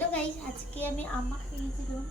Hello guys, আজকে আমি আম্মা খেয়েছিলাম।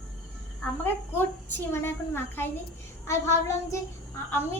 আমাকে করছি মানে এখন মাখাইনি। আর ভাবলাম যে আমি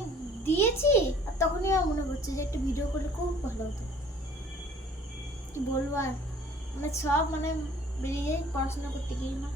দিয়েছি, আর তখনই আমার মনে হচ্ছে যে একটু ভিডিও করলে খুব ভালো হতো। কি বলবো আর, মানে সব মানে বেরিয়ে যায় পড়াশোনা করতে গিয়ে না।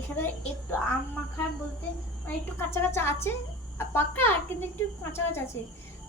এখানে একটু আম মাখা বলতে মানে একটু কাঁচা কাঁচা আছে, আর পাকা কিন্তু একটু কাঁচা কাঁচা আছে।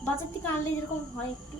বাজার থেকে আনলে যেরকম হয় একটু,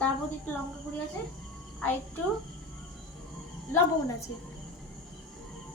তার মধ্যে একটু লঙ্কা গুঁড়ি আছে আর একটু লবণ আছে,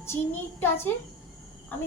চিনি একটু আছে। আমি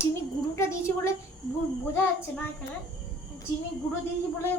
চিনি গুঁড়োটা দিয়েছি বলে বোঝা যাচ্ছে না, এখানে চিনি গুঁড়ো দিয়েছি বলে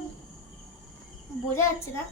বোঝা যাচ্ছে না।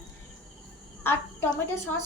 আর টমেটো সস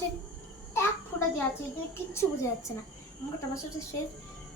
এক ফোঁটা দেওয়া আছে, এখানে কিচ্ছু বোঝা যাচ্ছে না। আমাকে টমেটো সসের শেষ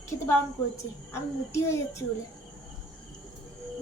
খেতে বারণ করেছে, আমি মোটি হয়ে যাচ্ছি বলে।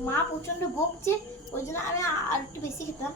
মা প্রচণ্ড বকছে, ওই জন্য আমি আর একটু বেশি খেতাম,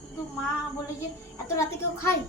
কিন্তু মা বলে যে এত রাতে কেউ খায়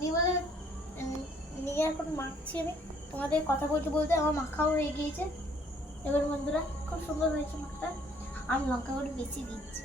নিয়ে বলে নিয়ে এখন মাখছি আমি। তোমাদের কথা বলতে বলতে আমার মাখাও হয়ে গিয়েছে। এবার বন্ধুরা খুব সুন্দর হয়েছে মাখটা। আমি লঙ্কা গুঁড়ো বেশি দিচ্ছি।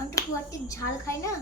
আমি তো খুব একটা ঝাল খাই না,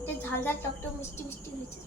এটা ঝালদার টকটক মিষ্টি মিষ্টি হয়েছে।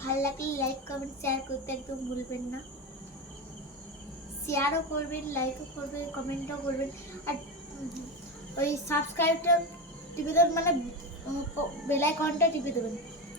ভালো লাগলে লাইক কমেন্ট শেয়ার করতে একদম ভুলবেন না। শেয়ারও করবেন, লাইকও করবেন, কমেন্টও করবেন। আর ওই সাবস্ক্রাইবটা টিপে দেবেন, মানে বেল আইকনটা টিপে দেবেন।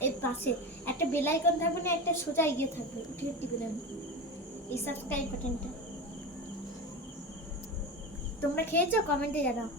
এর পাশে একটা বেল আইকন থাকবে না, একটা সোজা এগিয়ে থাকবে, ওটা টিপে দেবেন, এই সাবস্ক্রাইব বাটনটা। তোমরা খেয়েছো? কমেন্টে জানাও।